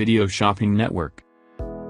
video shopping network.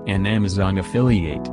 An Amazon affiliate.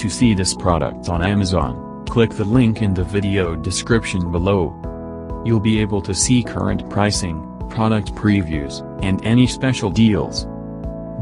To see this product on Amazon, click the link in the video description below. You'll be able to see current pricing, product previews, and any special deals.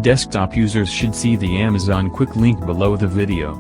Desktop users should see the Amazon quick link below the video.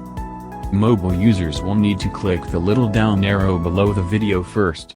Mobile users will need to click the little down arrow below the video first.